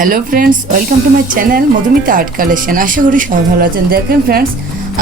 Hello friends, welcome to my channel Madhumita art collection. আশা করি সবাই ভালো আছেন। দেখেন ফ্রেন্ডস,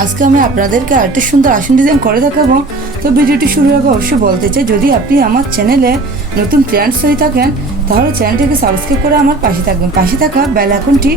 আজকে আমি আপনাদেরকে আরেকটা সুন্দর আসন ডিজাইন করে দেখাবো। তো ভিডিওটি শুরু আগে অবশ্যই বলতে চাই, যদি আপনি আমার চ্যানেলে নতুন ফ্রেন্ডস হয়ে থাকেন তাহলে চ্যানেলটিকে সাবস্ক্রাইব করে আমার পাশে থাকবেন, পাশে থাকা বেল আইকনটি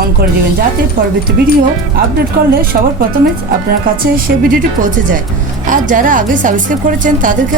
অন করে দেবেন, যাতে পরবর্তী ভিডিও আপলোড করলে সবার প্রথমে আপনার কাছে সে ভিডিওটি পৌঁছে যায়। আর যারা আগে সাবস্ক্রাইব করেছেন তাদেরকে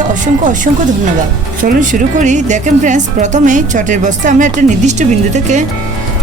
অসংখ্য ধন্যবাদ। চলুন শুরু করি। দেখেন ফ্রেন্ডস, প্রথমেই চটের বস্তা আমি একটা নির্দিষ্ট বিন্দু থেকে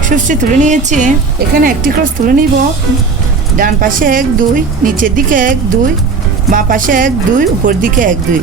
সুস্থি তুলে নিয়েছি। এখানে একটি ক্রস তুলে নিব। ডান পাশে 1 2, নিচের দিকে 1 2, বাঁ পাশে 1 2, উপর দিকে 1 2।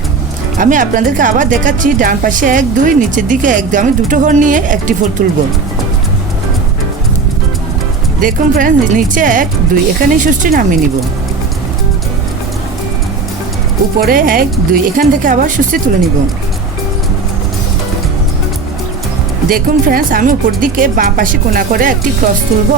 আমি আপনাদেরকে আবার দেখাচ্ছি। ডান পাশে 1 2, নিচের দিকে 1 2। আমি দুটো ঘর নিয়ে একটি ফোর তুলব। দেখুন ফ্রেন্ডস, নিচে 1 2, এখানেই সুস্থি নামিয়ে নিব। উপরে 1 2, এখান থেকে আবার সুস্থি তুলে নিব। দেখুন ফ্রেন্ডস, আমি উপর দিকে বাঁ পাশে কোণা করে একটি ক্রস তুলব।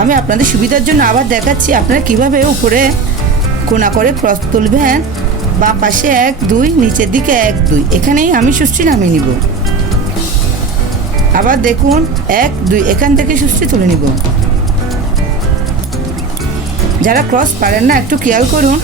আমি আপনাদের সুবিধার জন্য আবার দেখাচ্ছি আপনারা কিভাবে উপরে কোণা করে ক্রস তুলবেন। বাঁ পাশে 1 2, নিচের দিকে 1 2, এখানেই আমি সুস্থি নামিয়ে নিব। আবার দেখুন 1 2, এখান থেকে সুস্থি তুলে নিব। যারা ক্রস পারেন না একটু খেয়াল করুন,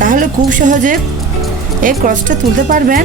তাহলে খুব সহজে এই ক্রসটা তুলতে পারবেন।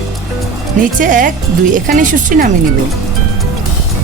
নিচে 1 2, এখানে সুস্থি নামিয়ে নিব।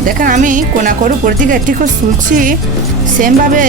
দেখেন আমি কোণা করে উপর দিকে একটি ক্রস তুলছি। সেমভাবে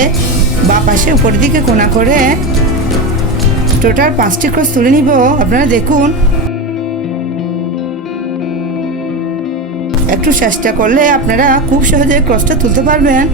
বাঁ পাশে উপর দিকে কোণা করে টোটাল 5টি ক্রস তুলে নিব। আপনারা দেখুন, একটু চেষ্টা করলে আপনারা খুব সহজে ক্রসটা তুলতে পারবেন।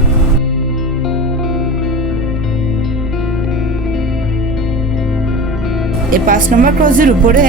এই 5 নম্বর ক্রসের উপরে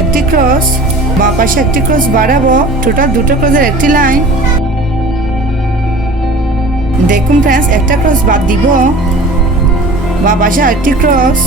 একটি ক্রস, বাঁ পাশে একটি ক্রস বাড়াবো। টোটাল দুটো ক্রসের একটি লাইন। দেখুন ফ্রেন্ডস, একটা ক্রস বাদ দিব। বাঁ পাশে আরেকটি ক্রস,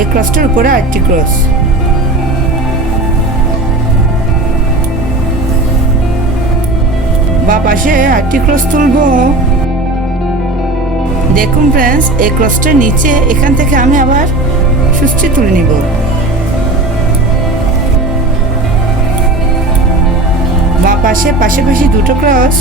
এই ক্রসটার উপরে আরেকটি ক্রস। বাঁ পাশে আরেকটি ক্রস তুলব। দেখুন ফ্রেন্ডস, এই ক্রসটার নিচে এখান থেকে আমি আবার সুস্থি তুলে নিব। বাঁ পাশে পাশাপাশি দুটো ক্রস,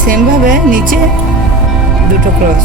সেমভাবে নিচে দুটো ক্রস।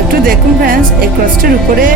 একটু দেখুন ফ্রেন্ডস, এই ক্রসটার উপরে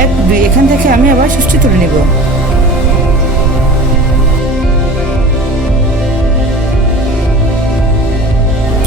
1 2, এখান থেকে আমি আবার সুস্থি তুলে নিব।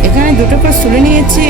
এখানে দুটো ক্রস তুলে নিয়েছি।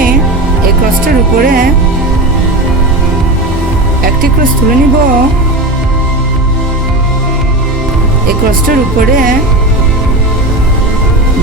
এই ক্রসটার উপরে একটি ক্রস তুলে নিব। এই ক্রসটার উপরে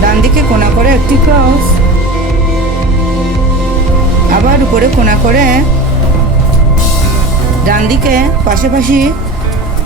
ডান দিকে কোণা করে একটি ক্রস, আবার উপরে কোণা করে ডান দিকে পাশাপাশি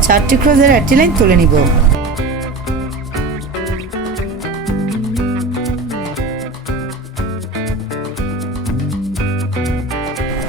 4টি ক্রসের একটি লাইন তুলে নিব।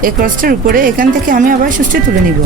এই ক্রসটার উপরে এখান থেকে আমি আবার সুস্থি তুলে নিব।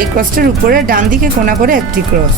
এই ক্রসটার উপরে ডান দিকে কোণা করে একটি ক্রস।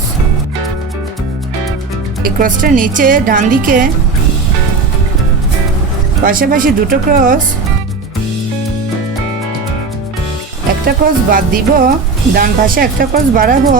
এই ক্রসটার নিচে ডান দিকে পাশাপাশি দুটো ক্রস, একটা ক্রস বাদ দিব। ডান পাশে একটা ক্রস বাড়াবো,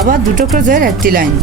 আবার দুটো ক্রসের একটি লাইন।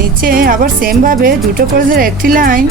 নিচে আবার সেমভাবে দুটো ক্রসের একটি লাইন।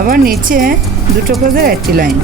আবার নিচে দুটো ক্রসের একটি লাইন।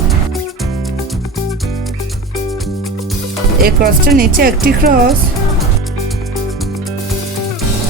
এই ক্রসটার নিচে একটি ক্রস,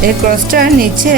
এই ক্রসটার নিচে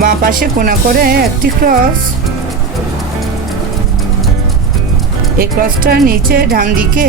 বাঁ পাশে কোণা করে একটি ক্রস, এই ক্রসটার নিচে ডান দিকে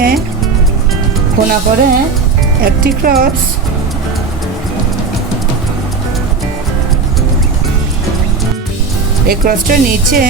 কোণা করে একটি ক্রস, এই ক্রসটার নিচে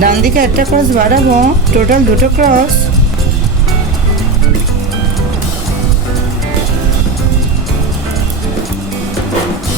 ডান দিকে একটা ক্রস বাড়াবো। টোটাল দুটো ক্রস।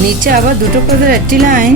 নিচে আবার দুটো ক্রসের একটি লাইন।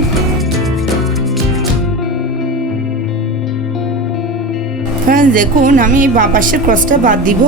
ফ্রেন্ডস দেখুন, আমি বাঁ পাশের ক্রসটা বাদ দিব।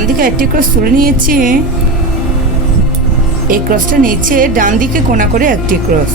ডান দিকে একটি ক্রস তুলে নিয়েছি। এই ক্রসটা নিচে ডান দিকে কোণা করে একটি ক্রস।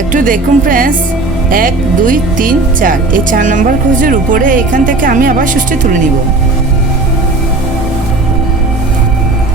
একটু দেখুন ফ্রেন্ডস, 1 2 3 4 এই 4 নম্বর ক্রসের উপরে এখান থেকে আমি আবার সুষ্টি তুলে নিব।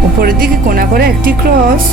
উপরের দিকে কোণা করে একটি ক্রস।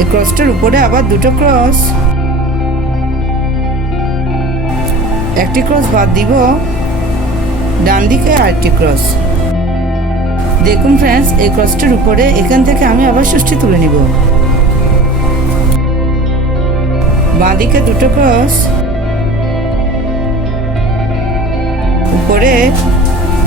এই ক্রসটার উপরে আবার দুটো ক্রস। একটি ক্রস বাদ দিব, ডান দিকে আরেকটি ক্রস। দেখুন ফ্রেন্ডস, এই ক্রসটার উপরে এখান থেকে আমি আবার সুষ্টি তুলে নিব। বাঁ দিকে দুটো ক্রস, উপরে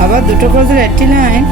আবার দুটো ক্রসের একটি লাইন।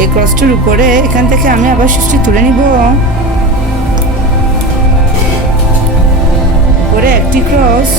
এই ক্রসটার উপরে এখান থেকে আমি আবার সুষ্টি তুলে নিব। উপরে একটি ক্রস,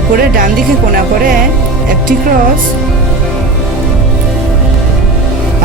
উপরে ডান দিকে কোণা করে একটি ক্রস,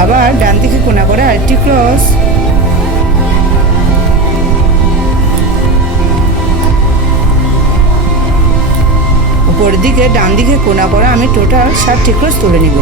আবার ডান দিকে কোণা করে আরেকটি ক্রস। উপরের দিকে ডান দিকে কোণা করে আমি টোটাল 7টি ক্রস তুলে নিব।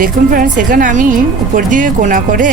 দেখুন ফ্রেন্ডস, এখানে আমি উপর দিকে কোণা করে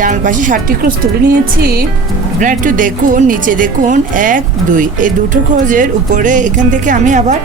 ডান পাশে 7টি ক্রস তুলে নিয়েছি। আপনারা একটু দেখুন, নিচে দেখুন 1 2 এই দুটো ক্রসের উপরে এখান থেকে আমি আবার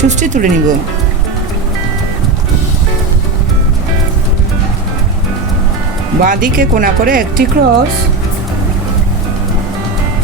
সুষ্টি তুলে নিব। বাঁ দিকে কোণা করে একটি ক্রস,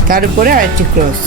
তার উপরে আরেকটি ক্রস।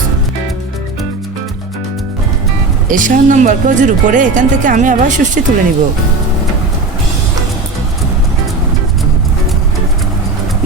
এই 7 নম্বর ক্রসের উপরে এখান থেকে আমি আবার সুষ্টি তুলে নিব।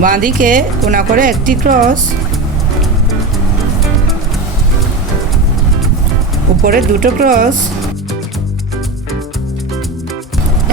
বাঁ দিকে কোণা করে একটি ক্রস, উপরে দুটো ক্রস।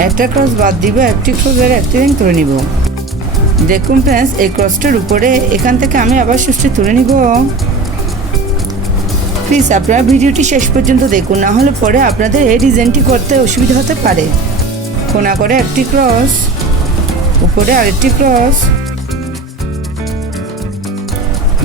একটা ক্রস বাদ দিব, একটি ক্রসের একটি লাইন তুলে নিব। দেখুন ফ্রেন্ডস, এই ক্রসটার উপরে এখান থেকে আমি আবার সুষ্টি তুলে নিব। প্লিজ আপনারা ভিডিওটি শেষ পর্যন্ত দেখুন, না হলে পরে আপনাদের এই ডিজাইনটি করতে অসুবিধা হতে পারে। কোণা করে একটি ক্রস, উপরে আরেকটি ক্রস,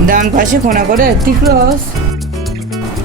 ডান পাশে কোণা করে একটি ক্রস।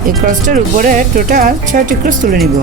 এই ক্রসটার উপরে টোটাল 6টি ক্রস তুলে নিব।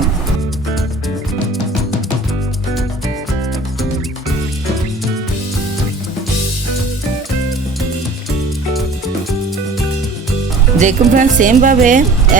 দেখুন ফ্রেন্ডস, সেম ভাবে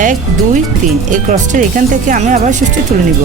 1 2 3 এই ক্রসটার এখান থেকে আমি আবার সুষ্টি তুলে নিব।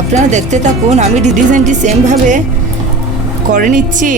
আপনারা দেখতে থাকুন, আমি ডিজাইনটি সেম ভাবে করে নিচ্ছি।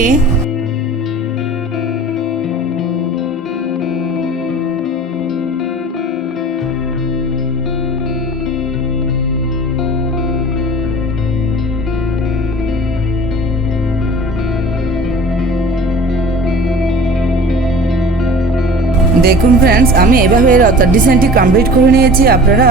দেখুন ফ্রেন্ডস, আমি এভাবে রতার ডিজাইনটি কমপ্লিট করে নিয়েছি। আপনারা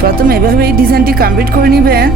প্রথমে এভাবে এই ডিজাইনটি কমপ্লিট করে নেবেন।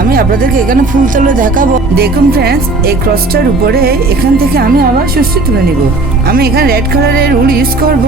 আমি আপনাদেরকে এখানে ফুল তুলে দেখাবো। দেখুন ফ্রেন্ডস, এই ক্রসটার উপরে এখান থেকে আমি আবার সুষ্টি তুলে নিব। আমি এখানে রেড কালারের উল ইউজ করব।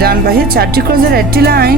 ডান পাশে 4টি ক্রসের একটি লাইন,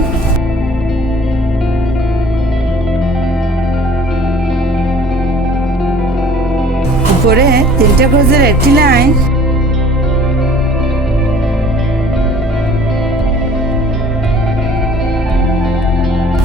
উপরে 3টে ক্রসের একটি লাইন,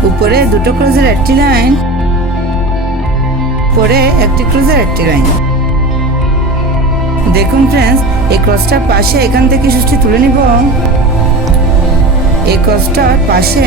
উপরে 2টো ক্রসের একটি লাইন, পরে একটি ক্রসের একটি লাইন। দেখুন ফ্রেন্ডস, এই ক্রসটার পাশে এখান থেকে সুষ্টি তুলে নিব। এই ক্রসটার পাশে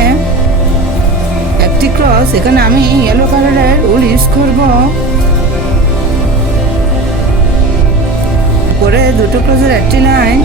একটি ক্রস, এখানে আমি ইয়েলো কালারের উল ইউজ করব। উপরে 2টো ক্রসের একটি লাইন,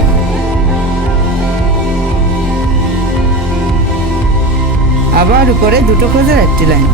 আবার উপরে 2টো ক্রসের একটি লাইন।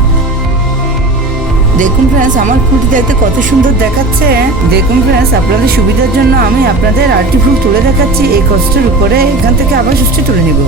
দেখুন ফ্রেন্ডস, আমার ফুলটি দেখতে কত সুন্দর দেখাচ্ছে। দেখুন ফ্রেন্ডস, আপনাদের সুবিধার জন্য আমি আপনাদের আরেকটি ফুল তুলে দেখাচ্ছি। এই ক্রসটার উপরে এখান থেকে আবার সুষ্টি তুলে নিব।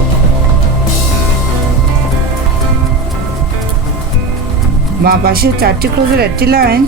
বাঁ পাশে 4টি ক্রসের একটি লাইন,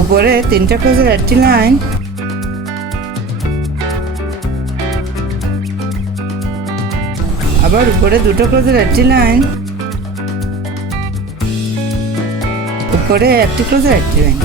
উপরে 3টা ক্রসের একটি লাইন, আবার উপরে 2টো ক্রসের একটি লাইন, উপরে একটি ক্রসের একটি লাইন।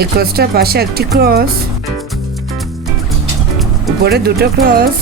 এই ক্রসটার পাশে একটি ক্রস, উপরে 2টো ক্রস,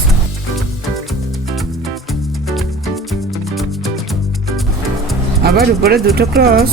আবার উপরে 2টো ক্রস।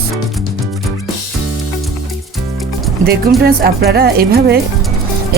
দেখুন ফ্রেন্ডস, আপনারা এভাবে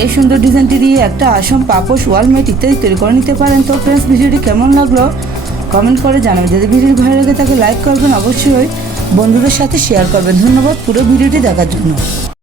এই সুন্দর ডিজাইনটি দিয়ে একটা আসন, পাপোশ, ওয়ালমেট ইত্যাদি তৈরি করে নিতে পারেন। তো ফ্রেন্ডস, ভিডিওটি কেমন লাগলো কমেন্ট করে জানাবেন। যদি ভিডিওটি ভালো লাগে তাকে লাইক করবেন, অবশ্যই বন্ধুদের সাথে শেয়ার করবেন। ধন্যবাদ পুরো ভিডিওটি দেখার জন্য।